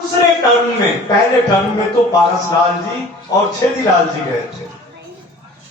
दूसरे टर्म में, पहले टर्म में तो पारस लाल जी और छेदी लाल जी गए थे।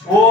वो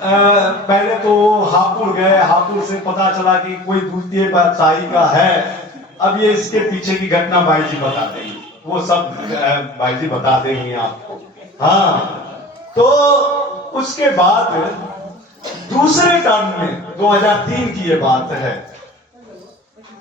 पहले तो हापुड़ गए, हापुड़ से पता चला कि कोई द्वितीय बादशाही का है। अब ये इसके पीछे की घटना भाई जी बता देंगे, वो सब भाई जी बता देंगे आपको। हाँ, तो उसके बाद दूसरे टर्म में 2003 की ये बात है,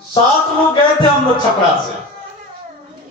7 लोग गए थे हम लोग छपरा से,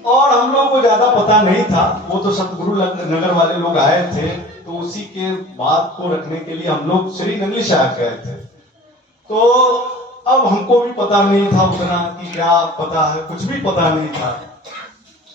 और हम लोग को ज्यादा पता नहीं था। वो तो सतगुरु नगर वाले लोग आए थे, तो उसी के बात को रखने के लिए हम लोग श्री नंगली साहब गए थे। तो अब हमको भी पता नहीं था उतना कि क्या पता है, कुछ भी पता नहीं था।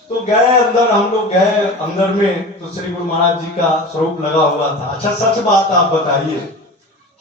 तो गए अंदर, हम लोग गए अंदर में, तो श्री गुरु महाराज जी का स्वरूप लगा हुआ था। अच्छा, सच बात आप बताइए,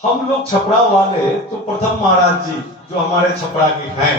हम लोग छपरा वाले तो प्रथम महाराज जी जो हमारे छपरा के हैं,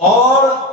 और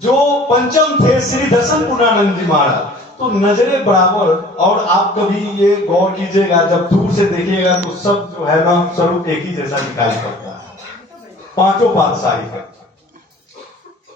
जो पंचम थे श्री दर्शन पूर्णानंद जी महाराज, तो नजरे बराबर। और आप कभी ये गौर कीजिएगा, जब दूर से देखिएगा तो सब जो है ना स्वरूप एक ही जैसा दिखाई पड़ता है, पांचों पातशाही का।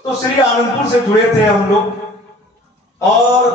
तो श्री आनंदपुर से जुड़े थे हम लोग, और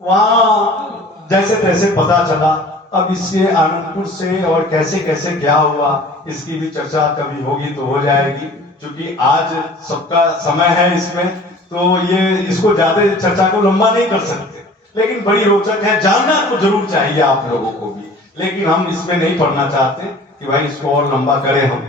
वहां जैसे तैसे पता चला। अब इससे आनंदपुर से और कैसे कैसे क्या हुआ, इसकी भी चर्चा कभी होगी तो हो जाएगी, क्योंकि आज सबका समय है इसमें, तो ये इसको ज्यादा चर्चा को लंबा नहीं कर सकते, लेकिन बड़ी रोचक है, जानना तो जरूर चाहिए आप लोगों को भी। लेकिन हम इसमें नहीं पढ़ना चाहते कि भाई इसको और लंबा करें हम।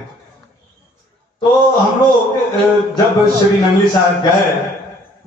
तो हम लोग जब श्री नंगली साहब गए,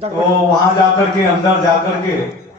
तो वहां जाकर के, अंदर जाकर के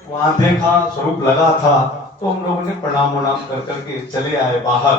वहां देखा स्वरूप लगा था, तो हम लोगों ने प्रणाम वणाम कर करके चले आए बाहर।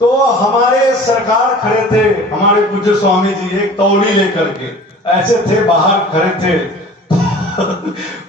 तो हमारे सरकार खड़े थे, हमारे पूज्य स्वामी जी, एक तौली लेकर के ऐसे थे, बाहर खड़े थे।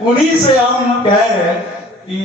उन्हीं से हम कहे कि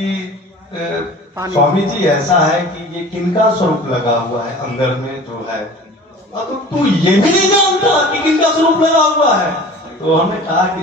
स्वामी जी ऐसा है कि ये किनका स्वरूप लगा हुआ है अंदर में जो है, तो तू ये भी नहीं जानता कि किनका स्वरूप लगा हुआ है। तो हमने कहा कि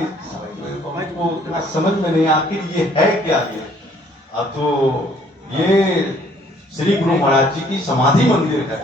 को इतना समझ में नहीं, आखिर ये है क्या ये। अब तो ये श्री गुरु महाराज जी की समाधि मंदिर है,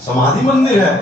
समाधि मंदिर है।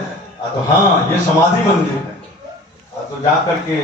तो हाँ, ये समाधि मंदिर है। तो जा करके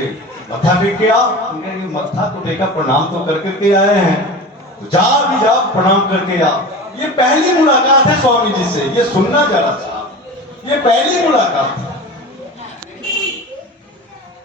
मत्था टेक के आओ, मत्था तो टेका, प्रणाम तो कर करके आए हैं, तो जा भी जाओ, प्रणाम करके आओ। ये पहली मुलाकात है स्वामी जी से, ये सुनना जरा साहब, ये पहली मुलाकात है।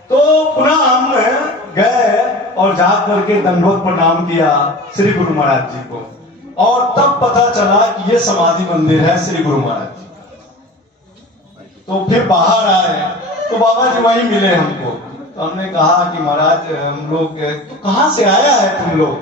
तो पुनः हम गए और जा करके दंडवत प्रणाम किया श्री गुरु महाराज जी को, और तब पता चला कि ये समाधि मंदिर है श्री गुरु महाराज जी। तो फिर बाहर आए तो बाबा जी वहीं मिले हमको। तो हमने कहा कि महाराज हम लोग, तो कहाँ से आया है तुम लोग,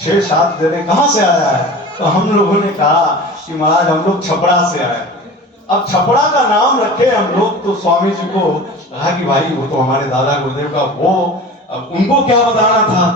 6-7 जने कहाँ से आया है। तो हम लोगों ने कहा कि महाराज हम लोग छपरा से आए। अब छपरा का नाम रखे हम लोग, तो स्वामी जी को कहा कि भाई वो तो हमारे दादा गुरुदेव का, वो अब उनको क्या बताना था।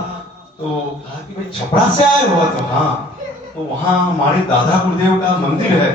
तो कहा कि भाई छपरा से आए हो। तो हाँ, तो वहां हमारे दादा गुरुदेव का मंदिर है,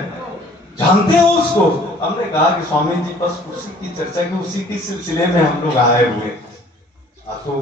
जानते हो उसको। हमने कहा कि स्वामी जी बस उसी की चर्चा की, उसी की सिलसिले में हम लोग आए हुए। तो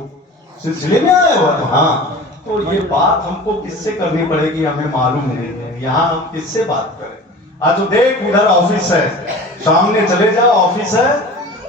सिलसिले में आए हुआ। तो हाँ, तो ये बात हमको किससे करनी पड़ेगी हमें मालूम नहीं है, यहाँ हम किससे बात करें। तो देख उधर ऑफिस है, सामने चले जाओ, ऑफिस है,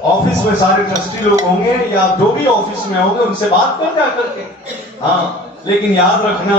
ऑफिस में सारे ट्रस्टी लोग होंगे या जो भी ऑफिस में होंगे, उनसे बात कर जा करके। हाँ, लेकिन याद रखना,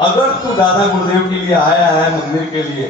अगर तू दादा गुरुदेव के लिए आया है मंदिर के लिए,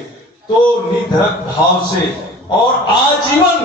तो निधड़क भाव से और आजीवन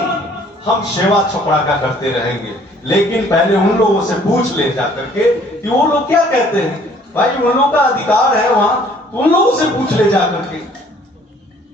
हम सेवा छपरा का करते रहेंगे। लेकिन पहले उन लोगों से पूछ ले जा करके कि वो लोग क्या कहते हैं। भाई उन लोगों का अधिकार है वहां, तो उन लोगों से पूछ ले जा करके।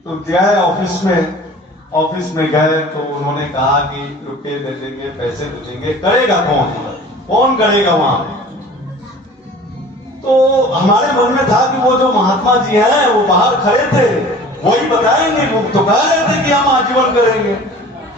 तो गए ऑफिस में गए, तो उन्होंने कहा कि रुपये दे देंगे, पैसे दे देंगे, करेगा कौन करेगा वहां। तो हमारे मन में था कि वो जो महात्मा जी हैं वो बाहर खड़े थे, वही बताएंगे। वो तो कह रहे थे कि हम आजीवन करेंगे।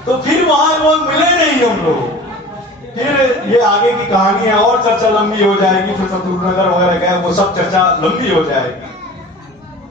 तो फिर वहां वो मिले नहीं हम लोग। फिर ये आगे की कहानी है, और चर्चा लंबी हो जाएगी। फिर सतगुरु नगर वगैरह गए, वो सब चर्चा लंबी हो जाएगी।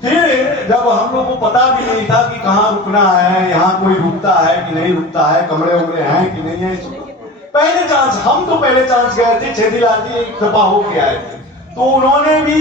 फिर जब हम लोग को पता भी नहीं था कि कहाँ रुकना है, यहाँ कोई रुकता है कि नहीं रुकता है, कमरे उमरे हैं कि नहीं है, पहले चांस, हम तो पहले चांस गए थे, छेदीलाल जी एक दफा होके आए थे। तो उन्होंने भी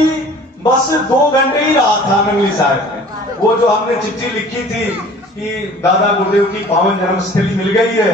बस 2 घंटे ही रहा था नंगली साहब में। वो जो हमने चिट्ठी लिखी थी कि दादा गुरुदेव की पावन जन्मस्थली मिल गई है,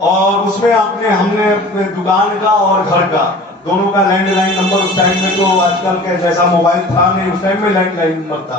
और उसमें हमने अपने दुकान का और घर का दोनों का लैंडलाइन नंबर, उस टाइम में तो आजकल के जैसा मोबाइल था नहीं, उस टाइम में लैंडलाइन नंबर था,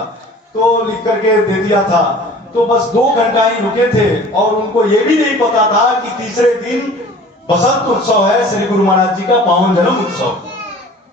तो लिख करके दे दिया था। तो बस 2 घंटा ही रुके थे और उनको ये भी नहीं पता था कि तीसरे दिन बसंत उत्सव है, श्री गुरु महाराज जी का पावन जन्म उत्सव।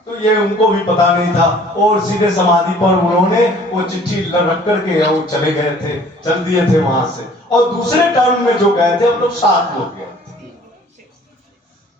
तो ये उनको भी पता नहीं था और सीधे समाधि पर उन्होंने वो चिट्ठी रख करके और चले गए थे, चल दिए थे वहां से। और दूसरे टर्म में जो गए थे हम लोग 7 लोग गए थे।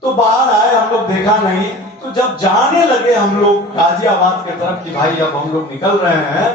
तो बाहर आए, हम लोग देखा नहीं। तो जब जाने लगे हम लोग गाजियाबाद की तरफ कि भाई अब हम लोग निकल रहे हैं,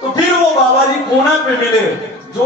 तो फिर वो बाबा जी कोना पे मिले, जो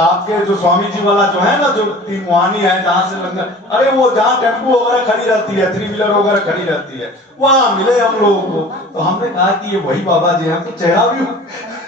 आपके जो स्वामी जी वाला जो है ना, जो तिमुहानी है जहां से लंगर, अरे वो जहाँ टेम्पो वगैरह खड़ी रहती है, 3 व्हीलर वगैरह खड़ी रहती है, वहां मिले हम लोगों को। तो हमने कहा कि ये वही बाबा जी हैं। तो चेहरा भी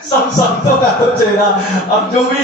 सब संतों का तो चेहरा, अब जो भी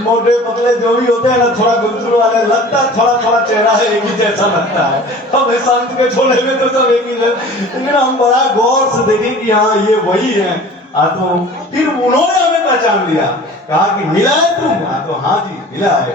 मोटे पतले जो भी होते हैं ना, थोड़ा गुलगुल वाले लगता है, थोड़ा थोड़ा चेहरा एक ही जैसा लगता है। अब संत के झोले में तो सब एक ही, लेकिन हम बड़ा गौर से देखें कि हाँ ये वही है। तो फिर उन्होंने हमें पहचान लिया, कहा कि मिला है तुम? तो हाँ जी मिला है।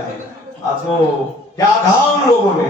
तो क्या कहा उन लोगों ने?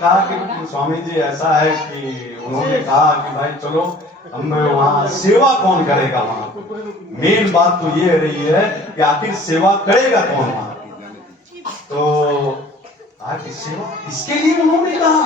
कहा कि स्वामी जी ऐसा है कि उन्होंने कहा कि भाई चलो हम वहाँ सेवा कौन करेगा, वहाँ मेन बात तो ये रही है कि आखिर सेवा करेगा कौन वहाँ। तो आखिर सेवा इसके लिए उन्होंने कहा,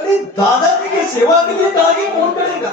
अरे दादाजी की सेवा के लिए कहा कि कौन करेगा?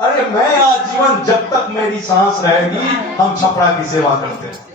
अरे मैं आजीवन जब तक मेरी सांस रहेगी हम छपरा की सेवा करते हैं।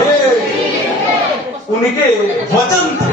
ये उनके वचन थे।